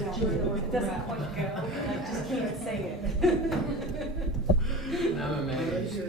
It doesn't quite go, I just can't say it. And I'm amazed,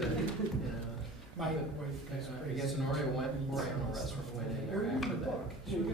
My wife I guess an Oriental restaurant went in there after that,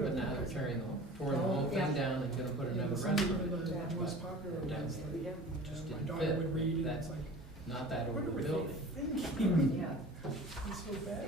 but now they're tearing the whole thing down and gonna put another restaurant in. The most popular ones, like, Just my didn't daughter fit. would read, and That's it's like, not that old what a are they building. thinking? Yeah. It's so bad.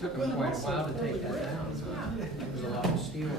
Took them quite a while to take that down, so there was a lot of steel.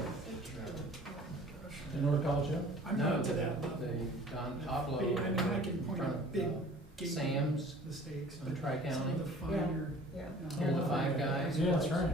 In North College, yeah? I'm No, not to the that level. Don Pablo. I mean, I can point front out of, big gate Sam's mistakes, on but Tri-County. some of the finer. Yeah. Here are the five guys. Yeah, that's right.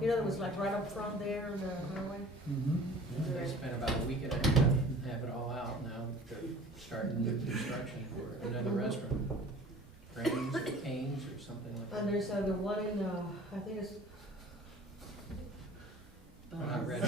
You know, it was like right up front there in the highway. Mm-hmm. They spent about a week and a half and have it all out. Now they're starting new construction for another restaurant. Grains or Canes or something like And that. there's the one in, I think it's. I'm not ready.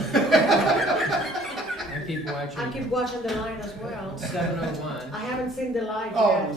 I keep watching. I keep watching the line as well. 701. I haven't seen the line Oh.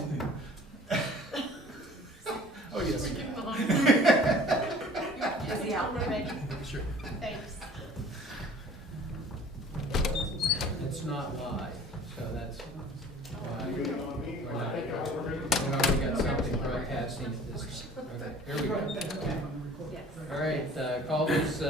yet. Oh, yes. Is the outlet ready? Sure. Thanks. It's not live, so that's why we're not. We've already got something broadcasting at this. Okay, here we go. Yes. All right, call this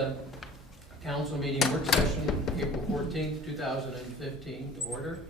council meeting work session, April 14th, 2015 to order.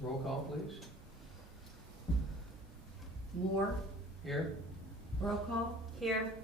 Roll call, please. Moore, Here. roll call, Here.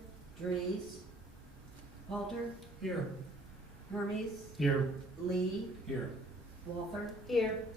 Dries, Halter, Here. Hermes, Here. Lee, Here. Walther, Here.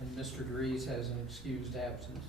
And Mr. Dries has an excused absence.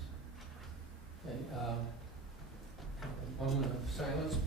Okay, a moment of silence,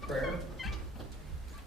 prayer.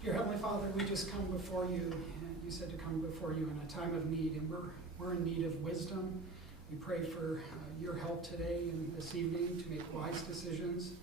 Dear Heavenly Father, we just come before you, and you said to come before you in a time of need, and we're in need of wisdom. We pray for your help today and this evening to make wise decisions,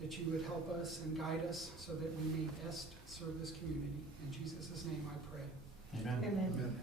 that you would help us and guide us so that we may best serve this community. In Jesus' name I pray. Amen. Amen.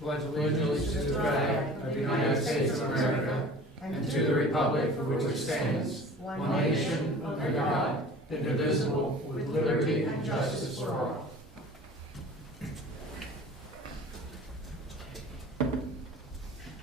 Pledge allegiance to the flag of the United States of America and to the republic for which it stands, one nation, under God, indivisible, with liberty and justice for all.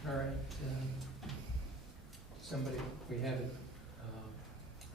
All right, we have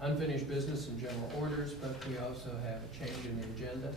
unfinished business and general orders, but we also have a change in the agenda.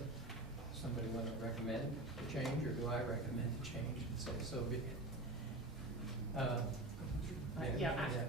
Somebody want to recommend the change, or do I recommend the change and say so be it?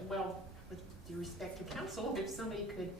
Well, with due respect to council, if somebody could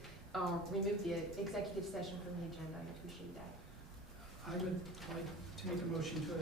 remove the executive session from the agenda, I'd appreciate that. I would like to make a motion to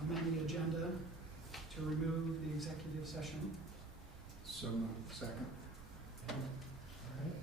amend the agenda to remove the executive session. So moved. Second. All right,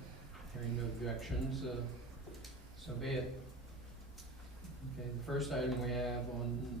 hearing no objections, so be it. Okay, the first item we have on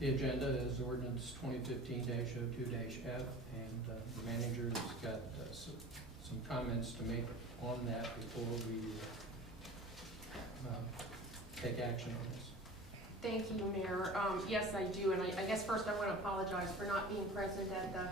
the agenda is ordinance 2015-02-F, and the manager's got some comments to make on that before we take action on this. Thank you, Mayor. Yes, I do, and I guess first I want to apologize for not being present at the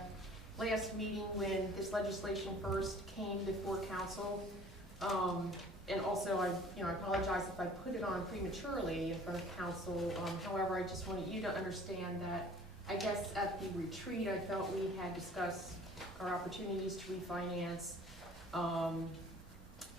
last meeting when this legislation first came before council. And also, I apologize if I put it on prematurely in front of council. However, I just wanted you to understand that I guess at the retreat, I felt we had discussed our opportunities to refinance. And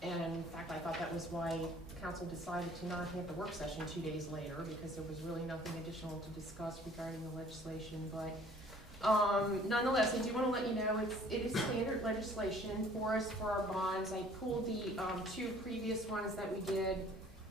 in fact, I thought that was why council decided to not have the work session 2 days later, because there was really nothing additional to discuss regarding the legislation. But nonetheless, I do want to let you know it is standard legislation for us for our bonds. I pulled the two previous ones that we did.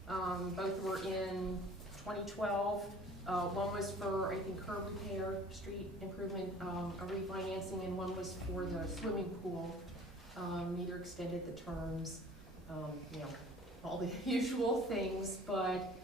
Both were in 2012. One was for, I think, curb repair, street improvement, a refinancing, and one was for the swimming pool. Neither extended the terms, all the usual things, but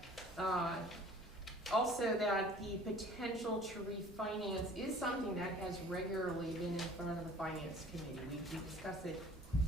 also that the potential to refinance is something that has regularly been in front of the finance committee. We discuss it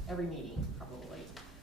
every meeting, probably.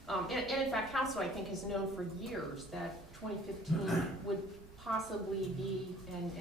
And in fact, council, I think, has known for years that 2015 would possibly be, and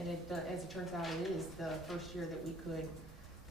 as it turns out, it is the first year that we could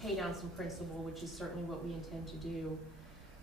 pay down some principal, which is certainly what we intend to do.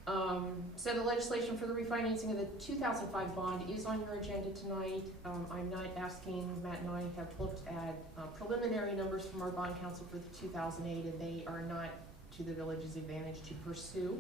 So the legislation for the refinancing of the 2005 bond is on your agenda tonight. I'm not asking, Matt and I have looked at preliminary numbers from our bond council for the 2008, and they are not to the village's advantage to pursue.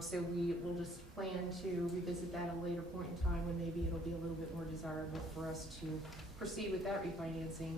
So we will just plan to revisit that at a later point in time when maybe it'll be a little bit more desirable for us to proceed with that refinancing.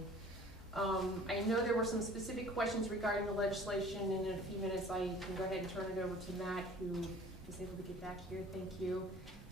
I know there were some specific questions regarding the legislation, and in a few minutes I can go ahead and turn it over to Matt, who is able to get back here, thank you,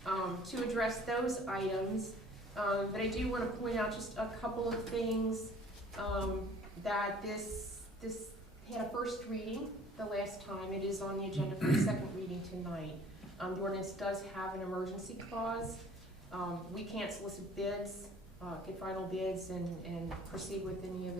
to address those items. But I do want to point out just a couple of things, that this had a first reading the last time. It is on the agenda for a second reading tonight. The ordinance does have an emergency clause. We can't solicit bids, get final bids and proceed with any of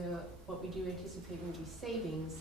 what we do anticipate will be savings,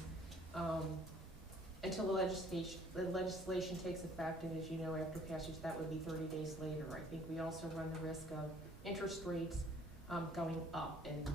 until the legislation takes effect, and as you know, after passage, that would be 30 days later. I think we also run the risk of interest rates, going up, and,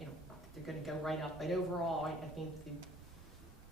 you know, not that they're gonna go right up, but overall, I think the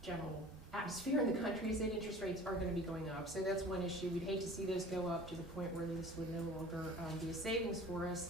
general atmosphere in the country is that interest rates are gonna be going up, so that's one issue. We'd hate to see those go up to the point where this would no longer be a savings for us.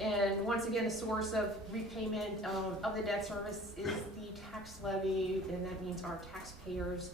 And once again, the source of repayment of the debt service is the tax levy, and that means our taxpayers.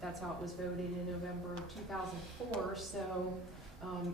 That's how it was voted in November of 2004, so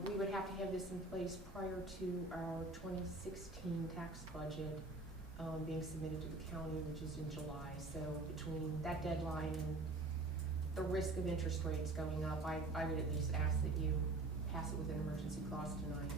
we would have to have this in place prior to our 2016 tax budget being submitted to the county, which is in July. So between that deadline and the risk of interest rates going up, I would at least ask that you pass it with an emergency clause tonight.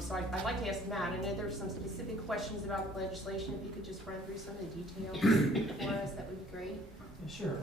So I'd like to ask Matt, I know there's some specific questions about the legislation. If you could just run through some of the details for us, that would be great. Yeah, sure.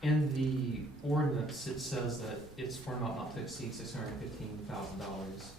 In the ordinance, it says that it's for an amount not to exceed $615,000.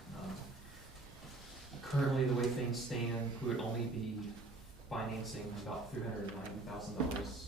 Currently, the way things stand, we would only be financing about $390,000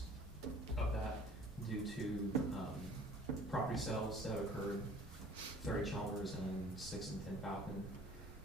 of that due to property sales that occurred, 30 Chalmers and 6 and 10 Falcon,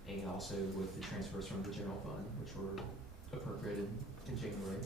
and also with the transfers from the general fund, which were appropriated in January.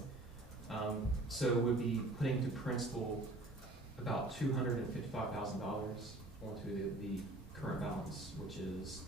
So we'd be putting to principal about $255,000 onto the current balance, which is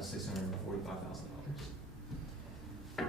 $645,000.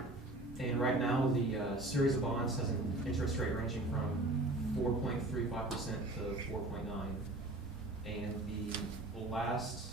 And right now, the series of bonds has an interest rate ranging from 4.35% to 4.9%. And the last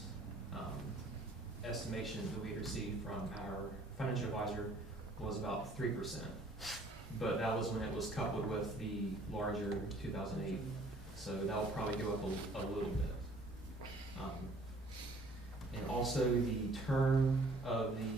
estimation that we received from our financial advisor was about 3%. But that was when it was coupled with the larger 2008. So that will probably go up a little bit. And also the term of the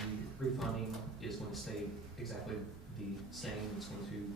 refunding is going to stay exactly the same. It's going to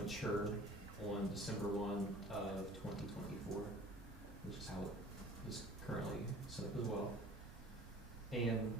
mature on December 1 of 2024, which is how it is currently set up as well. And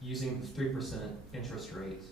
using the 3% interest rate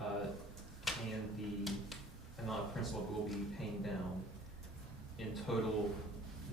and the amount of principal we'll be paying down, in total,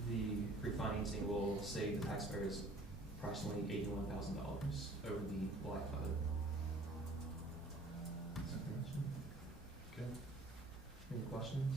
the refinancing will save the taxpayers approximately $81,000 over the life of it. Okay. Any questions?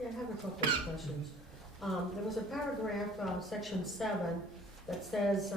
Yeah, I have a couple of questions. There was a paragraph, section 7, that says,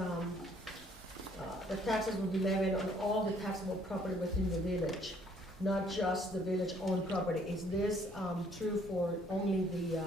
the taxes will be levied on all the taxable property within the village, not just the village-owned property. Is this, true for only the,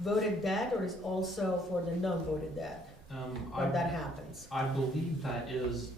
voted debt, or is also for the non-voted debt? When that happens? I believe that is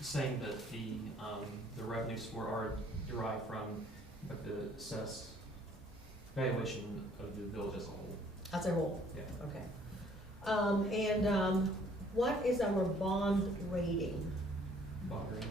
saying that the revenues are derived from like the assessed valuation of the village as a whole. As a whole? Yeah. Okay. What is our bond rating? Bond rating.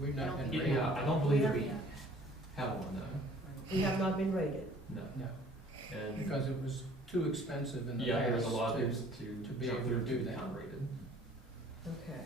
We've not been Yeah, rated. Yeah, I don't believe we have one though. We have not been rated. No. No, And because it was too expensive in the yeah, there's past a lot to, to to be jump able to through do that. unrated. Okay.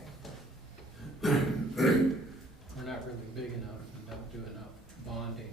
We're not really big enough and don't do enough bonding.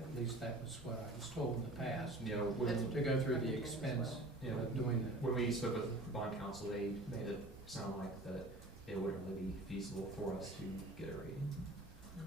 At least that was what I was told in the past, You know, when, to go through the expense you know, of doing that. when we spoke with the bond council, they made it sound like that it wouldn't really be feasible for us to get a rating.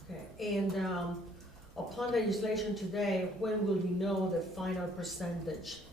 Okay, and upon legislation today, when will you know the final percentage?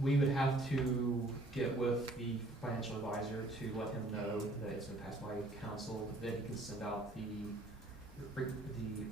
We would have to get with the financial advisor to let him know that it's been passed by council, then he can send out the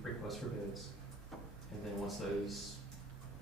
request for bids. And then once those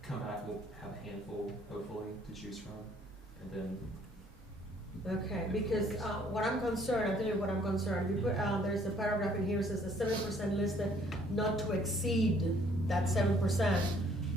come back, we'll have a handful, hopefully, to choose from, and then. Okay, because, what I'm concerned, I'll tell you what I'm concerned, you put, there's a paragraph in here, that says the 7% listed not to exceed that 7%.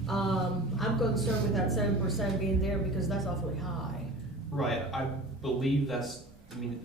I'm concerned with that 7% being there because that's awfully high. Right, I believe that's, I mean,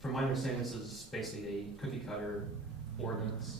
from my understanding, this is basically a cookie cutter ordinance.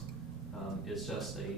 It's just a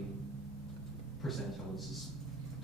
percentage of what's just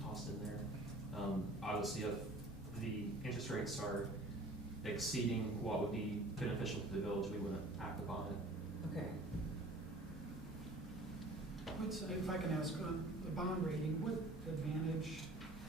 tossed in there. Obviously, if the interest rates are exceeding what would be beneficial to the village, we wouldn't act upon it. Okay. What's, if I can ask, on the bond rating, what advantage,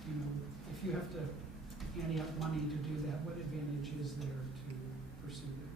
you know, if you have to ante up money to do that, what advantage is there to pursue it?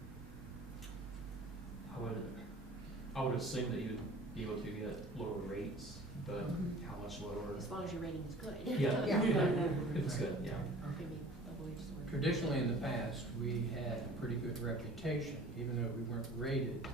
I would assume that you would be able to get lower rates, but how much lower? As long as your rating is good. Yeah, Yeah. if it's good, yeah. Maybe double-edged sword. Traditionally, in the past, we had a pretty good reputation, even though we weren't rated,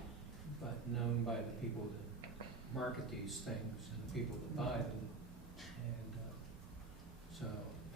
but known by the people that market these things and the people that buy them. And so,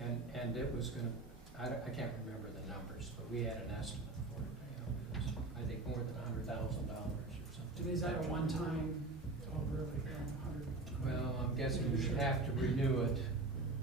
and it was gonna, I can't remember the numbers, but we had an estimate for it. You know, it was, I think, more than $100,000 or something. And is that a one-time, oh, really, 100? Well, I'm guessing we should have to renew it.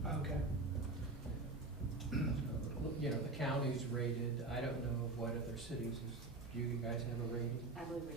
Okay. You know, the county's rated, I don't know what other cities is, do you guys have a rating? I believe we do,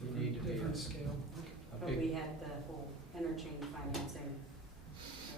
But you need to be Different scale. Okay. a but we big, had the whole interchange financing, so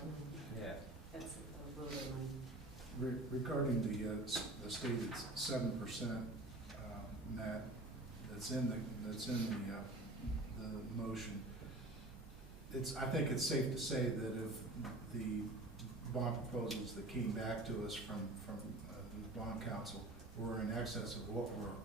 yeah. that's a little bit of money. Regarding the stated 7%, Matt, that's in the motion, I think it's safe to say that if the bond proposals that came back to us from the bond council were in excess of what we're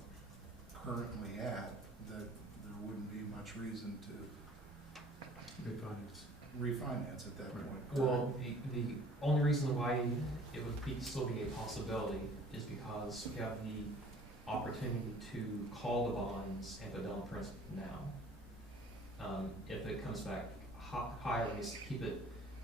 currently at, that there wouldn't be much reason to refinance at that point. Well, the only reason why it would still be a possibility is because we have the opportunity to call the bonds and put down principal now. If it comes back higher, we just keep it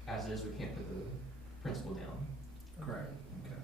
as is, we can't put the principal down. Correct, okay.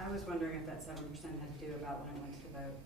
I was wondering if that 7% had to do about when it went to the vote,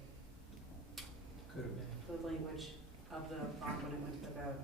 Could have been. the language of the bond when it went to the vote.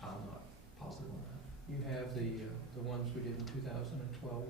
I'm not positive on that. You have the ones we did in 2012?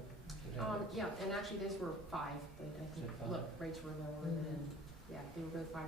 Yeah, and actually these were 5, but I think, Is it 5? look, rates were lower than, yeah, they were both 5%,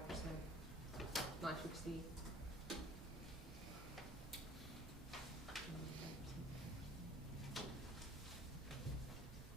not to exceed.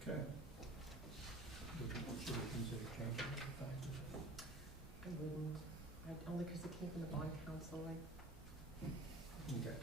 Okay. Should we consider changing it to 5%? I wouldn't, only because it came from the bond council, Okay.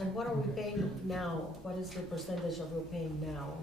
And what are we paying now? What is the percentage that we're paying now?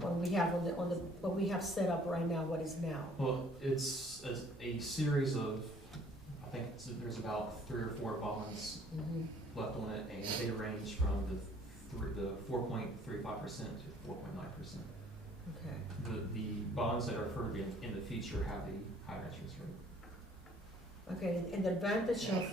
When we have what we have set up right now, what is now? Well, it's a series of, I think there's about 3 or 4 bonds left on it, and they range from the 4.35% to 4.9%. Okay. The bonds that are further in the future have a higher interest rate. Okay, and the advantage of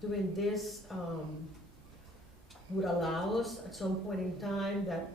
doing this would allow us at some point in time that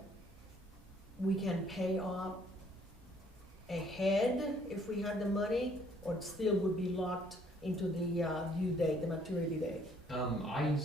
we can pay off ahead if we had the money, or it still would be locked into the due date, the maturity date. I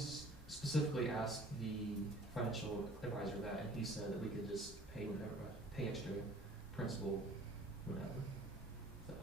specifically asked the financial advisor that, and he said that we could just pay extra principal whenever. So,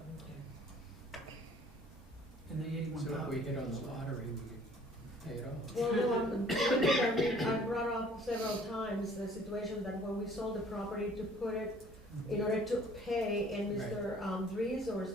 And the 81,000. So if we hit on the lottery, we could pay it off. Well, no, I brought up several times the situation that when we sold the property to put it, in order to pay, and Mr. Dries or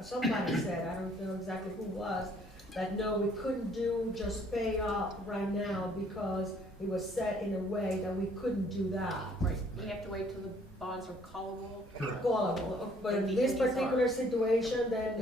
somebody said, I don't know exactly who was, that no, we couldn't just pay off right now because it was set in a way that we couldn't do that. right, we have to wait till the bonds are callable. Callable, but in this particular situation, then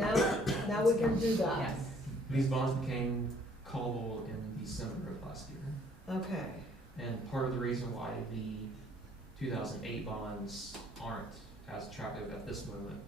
now we can do that. Yes, These bonds became callable in December of last year. Okay, And part of the reason why the 2008 bonds aren't as attractive at this moment,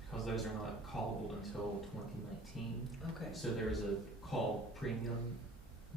because those are not callable until 2019. okay, So there's a call premium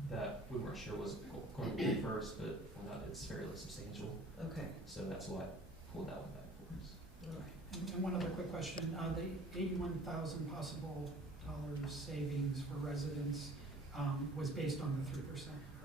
that we weren't sure was going to be first, but found out it's fairly substantial. okay, So that's why I pulled that one back for us. all right. And one other quick question, the 81,000 possible dollars savings for residents, was based on the 3%?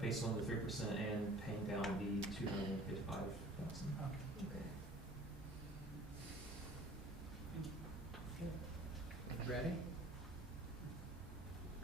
Based on the 3% and paying down the 255,000. Okay. Okay. Ready?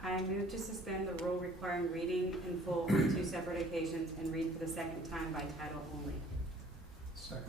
I move to suspend the rule requiring reading in full on 2 separate occasions and read for the second time by title only. Second.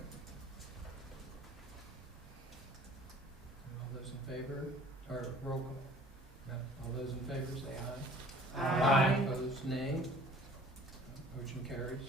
All those in favor, or roll call? No. All those in favor say aye. Aye. Opposed, nay. Motion carries.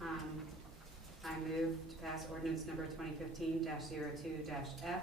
I move to pass ordinance number 2015-02-F,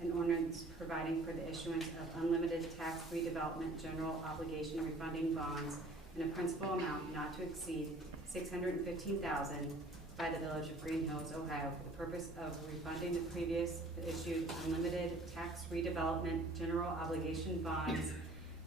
an ordinance providing for the issuance of unlimited tax redevelopment general obligation refunding bonds in a principal amount not to exceed $615,000 by the Village of Greenhills, Ohio, for the purpose of refunding the previous issued unlimited tax redevelopment general obligation bonds,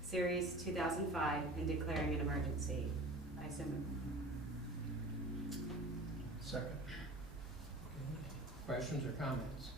Series 2005, and declaring an emergency. I so move. Second. Questions or comments?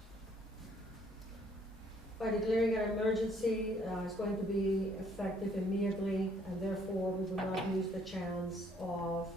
By declaring an emergency, it's going to be effective immediately, and therefore we will not use the chance of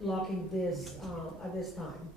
locking this at this time.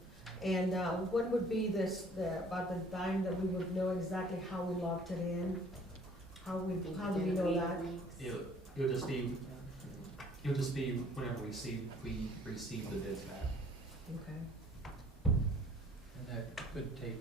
And what would be about the time that we would know exactly how we locked it in? How do we know that? It'll just be whenever we receive the bids back. Okay. And that could take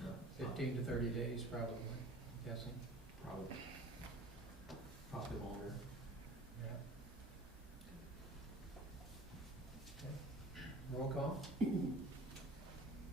No, it's not 15 to 30 days probably, I'm guessing. Probably. Possibly longer. Yeah. Roll call?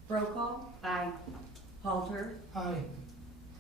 Brokaw, Aye. Halter, Aye.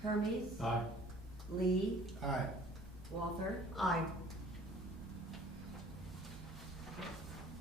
Hermes, Aye. Lee, Aye. Walther, Aye.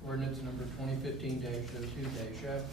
Ordinance number 2015-02-F.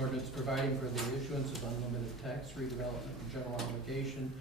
Ordinance providing for the issuance of unlimited tax redevelopment and general obligation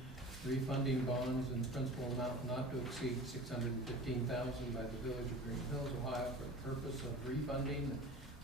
refunding bonds in principal amount not to exceed $615,000 by the Village of Greenhills, Ohio, for the purpose of refunding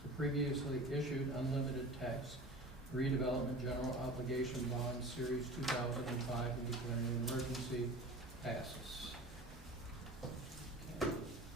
the previously issued unlimited tax redevelopment general obligation bonds, Series 2005, and declaring an emergency, passes. Okay.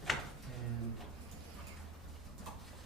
And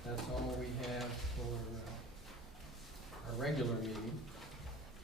that's all we have for our regular meeting.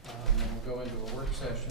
Then we'll go into a work session.